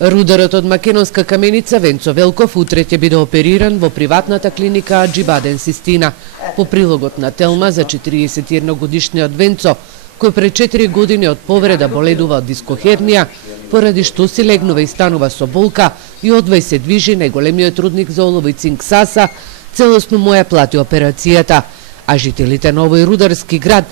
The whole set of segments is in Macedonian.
Рударот од македонска каменица Венцо Велков утре ќе биде опериран во приватната клиника Аџибаден Систина. По прилогот на Телма за 41 годишниот Венцо, кој пред 4 години од повреда боледува од дискохернија, поради што си легнува и станува со болка и одвај се движи најголемиот рудник за олово и цинк Саса, целосно му ја плати операцијата. А жителите на овој рударски град,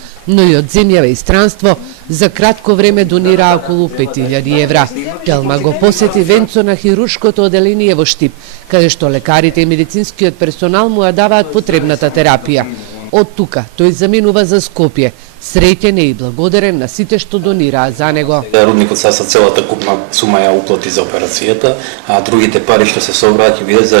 но и од земјава и странство, за кратко време донираа околу 5000 евра. Телма го посети Венцо на хируршкото оделение во Штип, каде што лекарите и медицинскиот персонал му ја даваат потребната терапија. Од тука тој заминува за Скопје, среќен и благодарен на сите што донираа за него. Рудникот Саса целата купна сума ја уплати за операцијата, а другите пари што се собраат ќе бидат за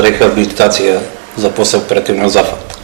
рехабилитација за посеоперативниот зафат.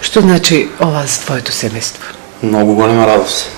Што значи ова за твоето семејство? Многу голема радост.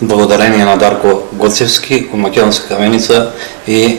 Благодарение на Дарко Гоцевски од Македонска каменица и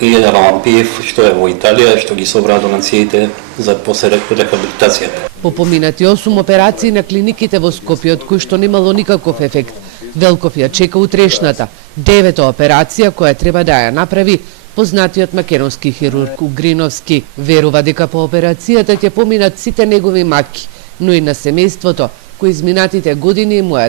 Рампиев, што е во Италија, што ги собраа донациите за рехабилитацијата. По поминати 8 операции на клиниките во Скопје, од кои што немало никаков ефект, Велков ја чека утрешната, 9-та операција која треба да ја направи познатиот македонски хирург Угриновски. Верува дека по операцијата ќе поминат сите негови маки, но и на семејството, кој изминатите години му ја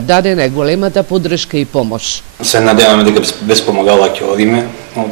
даде најголемата поддршка и помош. Се надеваме дека без помагала ќе одиме,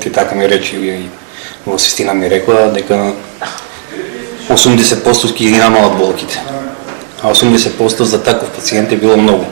и така ми речи и во Систина ми рекла дека 80% ќе ги намалат болките, а 80% за таков пациент е било многу.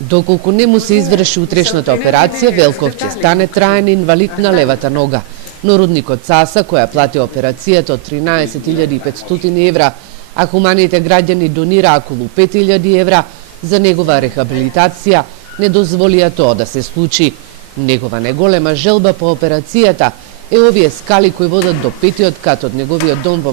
Доколку не му се изврши утрешната операција, Велков ќе стане траен инвалид на левата нога. Но рудникот Саса, која плати операцијата од 13.500 евра, а хуманите граѓани донира околу 5000 евра за негова рехабилитација, не дозволија тоа да се случи. Негова неголема желба по операцијата е овие скали кои водат до 5-тиот кат од неговиот дом во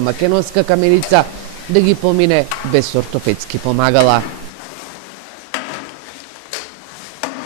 Македонска каменица да ги помине без ортопедски помагала.